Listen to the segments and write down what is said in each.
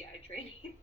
NCI training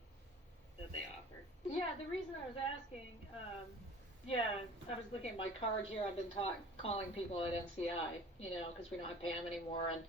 that they offer. Yeah, the reason I was asking, I was looking at my card here. I've been calling people at NCI, because we don't have Pam anymore and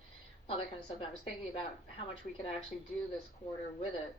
all that kind of stuff. I was thinking about how much we could actually do this quarter with it.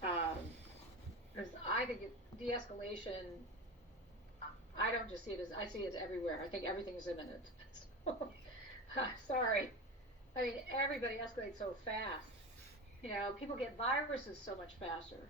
Because I think de-escalation, I don't just see it I see it everywhere. I think everything is imminent. Sorry. I mean, everybody escalates so fast. People get viruses so much faster.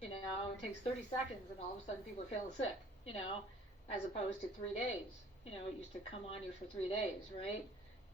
It takes 30 seconds and all of a sudden people are feeling sick, as opposed to 3 days. It used to come on you for 3 days, right?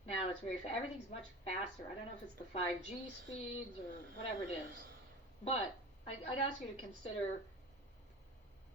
Now it's everything's much faster. I don't know if it's the 5G speeds or whatever it is. But I'd ask you to consider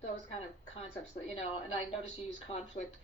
those kind of concepts that, and I noticed you use conflict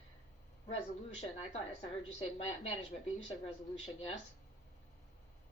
resolution. I heard you say management, but you said resolution, yes?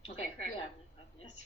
Okay, yeah. Yes.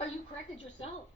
Oh, you corrected yourself.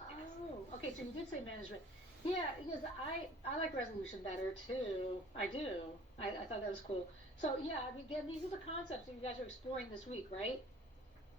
Oh, okay, so you did say management. Yeah, because I like resolution better too. I do. I thought that was cool. So yeah, I mean, again, these are the concepts that you guys are exploring this week, right?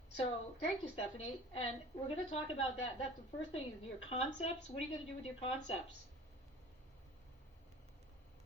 So thank you, Stephanie. And we're going to talk about that. That's the first thing, your concepts. What are you going to do with your concepts?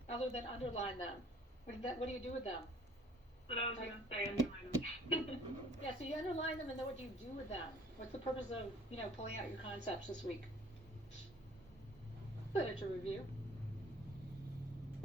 Other than underline them. What do you do with them? What I was going to say, underline them. Yeah, so you underline them and then what do you do with them? What's the purpose of, pulling out your concepts this week? Literature review.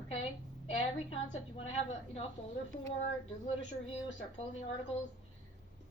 Okay? Every concept you want to have a folder for, do the literature review, start pulling the articles,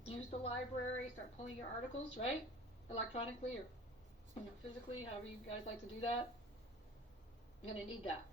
use the library, start pulling your articles, right? Electronically or physically, however you guys like to do that. You're going to need that.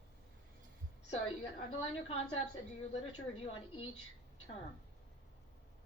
So you got to underline your concepts and do your literature review on each term.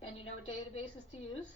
And you know what databases to use.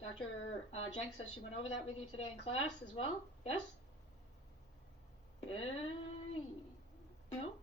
Dr. Jenks says she went over that with you today in class as well. Yes? No?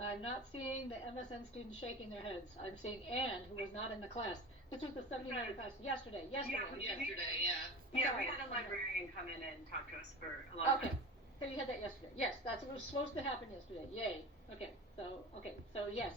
I'm not seeing the MSN students shaking their heads. I'm seeing Anne, who was not in the class. This was the 79 class yesterday. Yeah, we had a librarian come in and talk to us for a long time. Okay, so you had that yesterday. Yes, that's what was supposed to happen yesterday. Yay. Okay, so yes.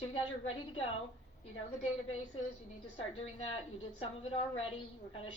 So you guys are ready to go. You know the databases. You need to start doing that. You did some of it already. We're kind of,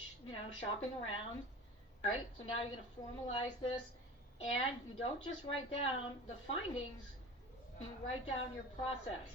shopping around. All right, so now you're going to formalize this. And you don't just write down the findings. You write down your process.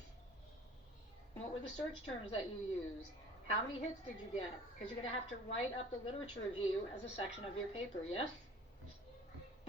What were the search terms that you used? How many hits did you get? Because you're going to have to write up the literature review as a section of your paper, yes?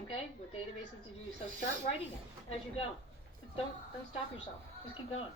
Okay, what databases did you use? So start writing it as you go. Don't stop yourself. Just keep going.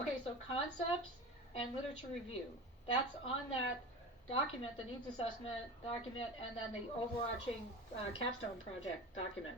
Okay, so concepts and literature review. That's on that document, the needs assessment document, and then the overarching capstone project document.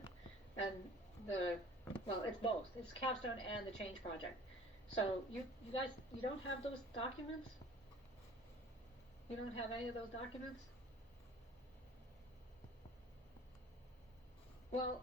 And it's both. It's capstone and the change project. So you guys, you don't have those documents? You don't have any of those documents? Well,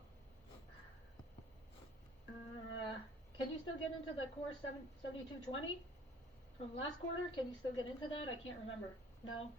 can you still get into the course 7220 from last quarter? Can you still get into that? I can't remember. No?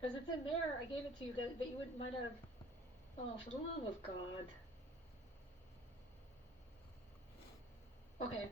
Because it's in there. I gave it to you, but you might have. Oh, for the love of God. Okay.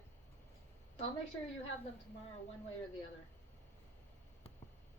I'll make sure you have them tomorrow, one way or the other.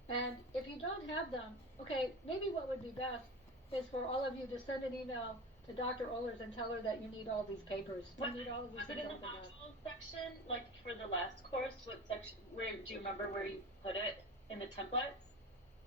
And if you don't have them, okay, maybe what would be best is for all of you to send an email to Dr. Ohlers and tell her that you need all these papers. What, you need all of these was it in the module section, like for the last course? What section? Where do you remember where you put it in the templates?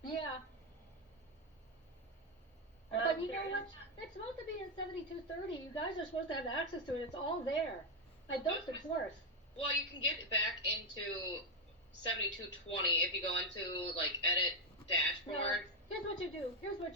Yeah. But you know what? It's supposed to be in 7230. You guys are supposed to have access to it. It's all there. I built the course. Well, you can get back into 7220 if you go into like edit dashboard. No, here's what you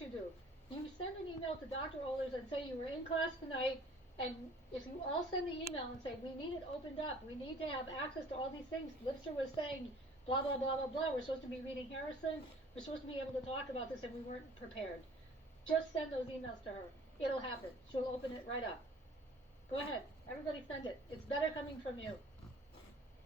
do. You send an email to Dr. Ohlers and say you were in class tonight, and if you all send the email and say we need it opened up, we need to have access to all these things. Lipster was saying blah blah blah blah blah. We're supposed to be reading Harrison. We're supposed to be able to talk about this, and we weren't prepared. Just send those emails to her. It'll happen. She'll open it right up. Go ahead. Everybody send it. It's better coming from you.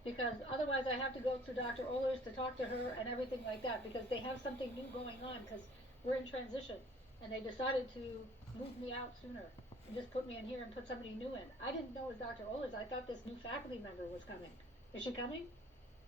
Because otherwise I have to go through Dr. Ohlers to talk to her and everything like that, because they have something new going on, because we're in transition. And they decided to move me out sooner and just put me in here and put somebody new in. I didn't know it was Dr. Ohlers. I thought this new faculty member was coming. Is she coming?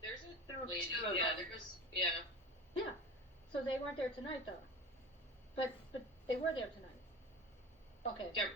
There's a There were lady, two of yeah, them. there goes, yeah. Yeah. so they weren't there tonight though. But they were there tonight. Okay. Yeah.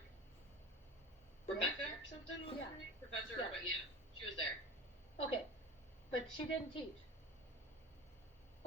Rebecca or something was Yeah. her name? Professor Yeah. Rebecca, yeah, she was there. Okay, but she didn't teach.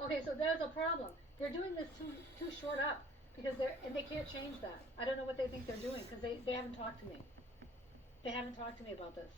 Okay, so there's a problem. They're doing this too short up because they can't change that. I don't know what they think they're doing because they haven't talked to me. They haven't talked to me about this.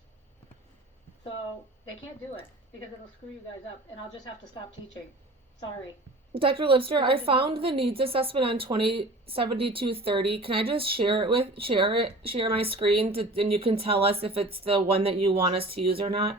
So they can't do it because it'll screw you guys up and I'll just have to stop teaching. Sorry. Dr. Lipster, I found the needs assessment on 207230. Can I just share my screen and you can tell us if it's the one that you want us to use or not?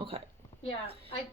Okay. Yeah,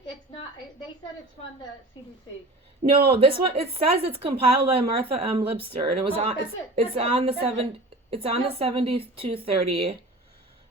it's not, they said it's from the CDC. No, this one, it says it's compiled by Martha M. Lipster and it was on, that's it's it. on the That's it. it's on Yeah. the 7230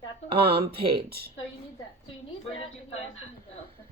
That's the one. page. So you need that. So you need Where that. did you and find also need that?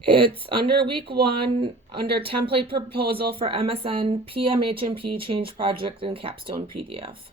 It's under week 1, under template proposal for MSN, PMHMP change project and capstone PDF.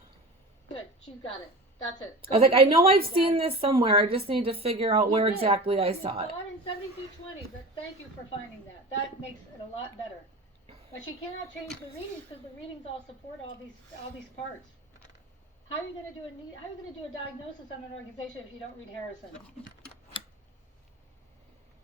Good, she's got it. That's it. I was like, I know I've seen this somewhere. I just need to figure out where You did. exactly I You saw it. it in 7220, but thank you for finding that. That makes it a lot better. But she cannot change the readings because the readings all support all these parts. How are you going to do a diagnosis on an organization if you don't read Harrison?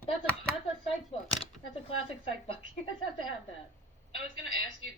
That's a psych book. That's a classic psych book. You guys have to have that. I was gonna ask you,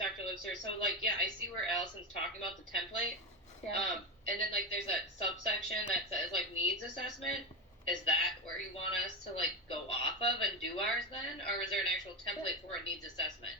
Dr. Lipster, so like, yeah, I see where Allison's talking about the template. Yeah. And then like there's that subsection that says like needs assessment. Is that where you want us to like go off of and do ours then? Or is there an actual template for a needs assessment?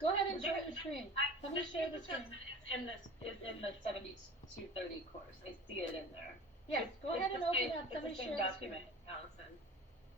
Go ahead and share the screen. Let me share the screen. Is in the 7230 course. I see it in there. Yes, go ahead and open up. It's Let me the share same the screen. document, Allison.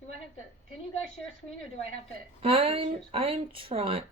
Do I have to? Can you guys share screen or do I have to? I'm trying.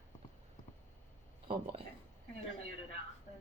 Oh boy. Hang on a You're second. muted, Allison.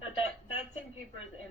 But that same paper is in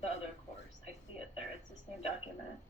the other course. I see it there. It's the same document.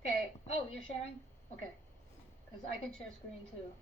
Okay. Oh, you're sharing? Okay. Because I can share screen too.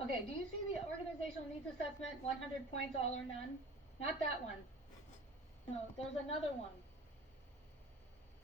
Okay, do you see the organizational needs assessment, 100 points, all or none? Not that one. No, there's another one.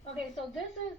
Okay, so this is,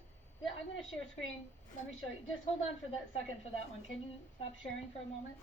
I'm going to share screen. Let me show you. Just hold on for that second for that one. Can you stop sharing for a moment?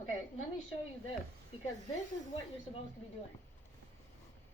Okay, let me show you this, because this is what you're supposed to be doing.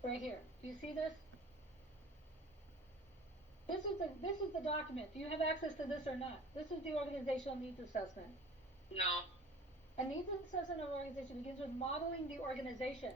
Right here. Do you see this? This is the document. Do you have access to this or not? This is the organizational needs assessment. No. A needs assessment of organization begins with modeling the organization.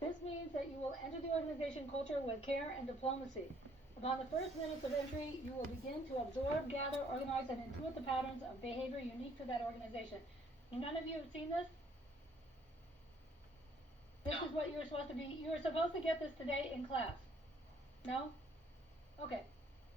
This means that you will enter the organization culture with care and diplomacy. Upon the first minutes of entry, you will begin to absorb, gather, organize, and intuit the patterns of behavior unique to that organization. None of you have seen this? This No. is what you're supposed to be. You were supposed to get this today in class. No? Okay.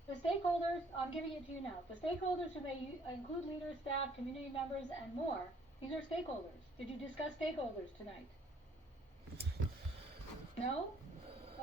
The stakeholders, I'm giving it to you now. The stakeholders who may include leaders, staff, community members, and more. These are stakeholders. Did you discuss stakeholders tonight? No?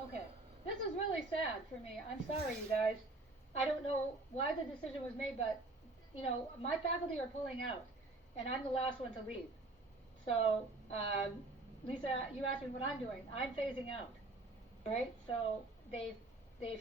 Okay. This is really sad for me. I'm sorry, you guys. I don't know why the decision was made, but, you know, my faculty are pulling out, and I'm the last one to leave. So, Lisa, you asked me what I'm doing. I'm phasing out, right? So they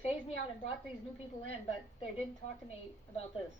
phased me out and brought these new people in, but they didn't talk to me about this.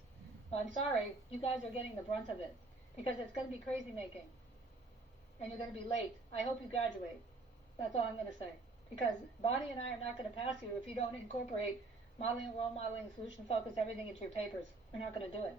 So I'm sorry, you guys are getting the brunt of it, because it's going to be crazy making, and you're going to be late. I hope you graduate. That's all I'm going to say. Because Bonnie and I are not going to pass you if you don't incorporate modeling, role modeling, solution focus, everything into your papers. We're not going to do it.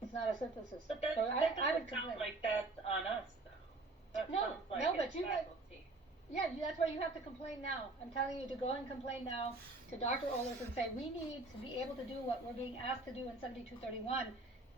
It's not a synthesis. But that, So that I would doesn't sound complain. like that's on us, though. That No, sounds like no, but it's you guys- faculty. Yeah, that's why you have to complain now. I'm telling you to go and complain now to Dr. Olis and say, we need to be able to do what we're being asked to do in 7231.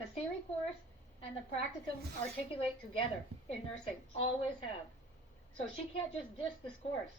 The theory course and the practicum articulate together in nursing. Always have. So she can't just diss this course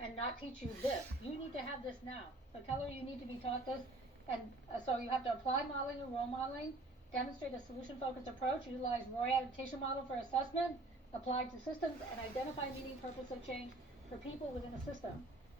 and not teach you this. You need to have this now. So tell her you need to be taught this. And so you have to apply modeling and role modeling, demonstrate a solution-focused approach, utilize Roy adaptation model for assessment, apply to systems, and identify meaning, purpose of change for people within a system.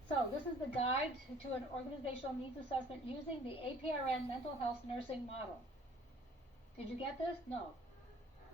So this is the guide to an organizational needs assessment using the APRN mental health nursing model. Did you get this? No.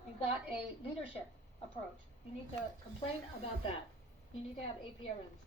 You got a leadership. approach. You need to complain about that. You need to have APRNs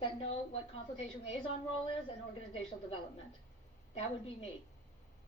that know what consultation liaison role is and organizational development. That would be me.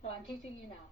So I'm teaching you now.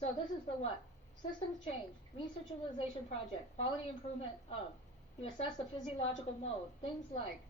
So this is the what? Systems change, research utilization project, quality improvement of. You assess the physiological mode, things like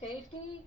safety,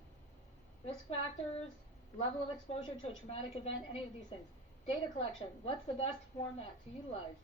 risk factors, level of exposure to a traumatic event, any of these things. Data collection, what's the best format to utilize?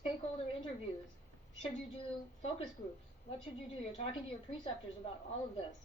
Stakeholder interviews, should you do focus groups? What should you do? You're talking to your preceptors about all of this.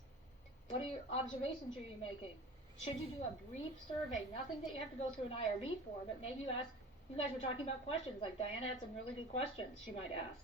What are your observations are you making? Should you do a brief survey? Nothing that you have to go through an IRB for, but maybe you ask, you guys were talking about questions, like Diana had some really good questions she might ask.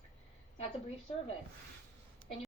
That's a brief survey.